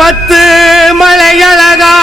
பத்து மலையழகா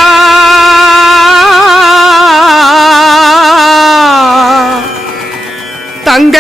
தங்க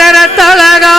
நரத்தழகா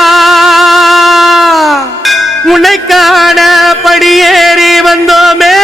உன்னைக்கான படியேறி வந்தோமே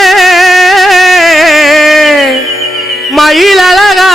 மயிலழகா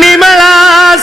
நிமலா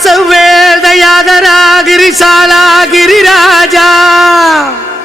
செவ்வேதையாகரா கிரிசாலா கிரிராஜா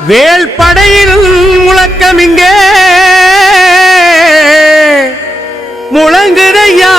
வேல் படையில் முழக்கம் இங்கே முழங்குதையா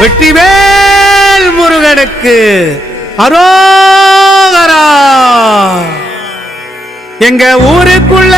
வெற்றிவேல் முருகனுக்கு அரோகரா. எங்க ஊருக்குள்ள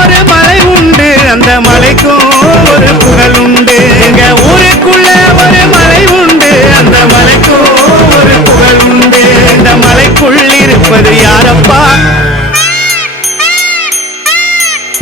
ஒரு மலை உண்டு, அந்த மலைக்கும் ஒரு புகழ் உண்டு. எங்க ஊருக்குள்ள ஒரு மலை உண்டு, அந்த மலைக்கும் ஒரு புகழ் உண்டு. இந்த மலைக்குள் இருப்பது யாரப்பா?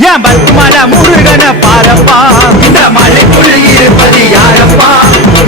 ஏன் பத்துமலை முருகன பாரப்பா. இந்த மலைக்குள் இருப்பது யாரப்பா?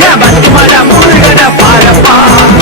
ஏன் பத்துமலை முருகன பாரப்பா.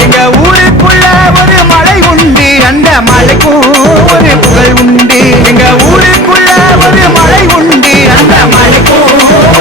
எங்க ஊருக்குள்ள ஒரு மலை உண்டு, அந்த மலைக்கும் ஒரு புகழ் உண்டு. எங்க ஊருக்குள்ள ஒரு மலை உண்டு, அந்த மலைக்கும்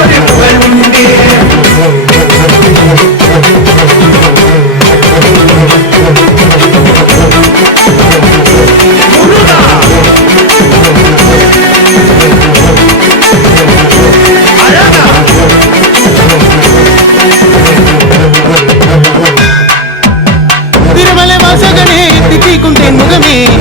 ஒரு புகழ் உண்டு.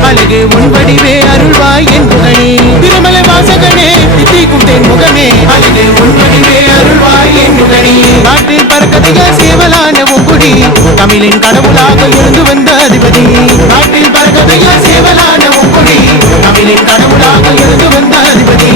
அழகு உன்படிவே அருள்வாய் என் புகழே. திருமலை வாசகனே தித்திக்கும் தென் முகமே, அழகு உன்படிவே அருள்வாய் என் புகழே. நாட்டில் பறக்கதையா சேவலான உங்குடி, தமிழின் கடவுளாக இருந்து வந்த அதிபதி. நாட்டில் பறக்கதையா சேவலான உங்குடி, தமிழின் கடவுளாக இருந்து வந்த அதிபதி.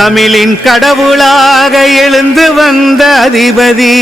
தமிழின் கடவுளாக எழுந்து வந்த அதிபதி.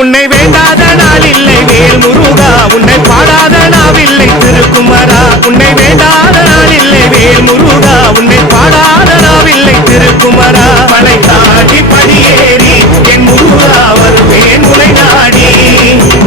உன்னை வேண்டாத நாள் இல்லை வேல் முருகா, உன்னை பாடாத நாவில்லை திருக்குமரா. உன்னை வேண்டாத நாள் இல்லை வேல் முருகா, உன்னை பாடாத நாவில்லை திருக்குமரா. மலை தாண்டி படியேறி என் முருகா வருவேன் உனை நாடி.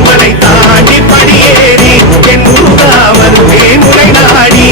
மலை தாண்டி படியேறி என் முருகா வருவேன் உனை நாடி.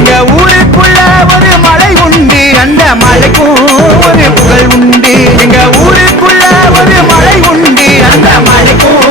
எங்க ஊருக்குள்ள ஒரு மலை உண்டு, அந்த மலைக்கும் ஒரு புகழ் உண்டு. எங்க ஊருக்குள்ள ஒரு மலை உண்டு, அந்த மலைக்கும்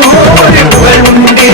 ஒரு புகழ் உண்டு.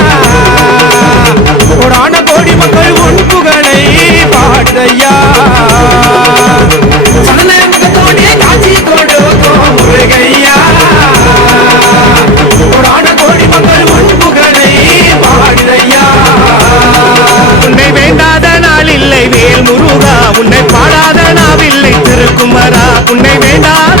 உன்னை பாடாத நாவில்லை திருக்குமரா. உன்னை வேண்டாத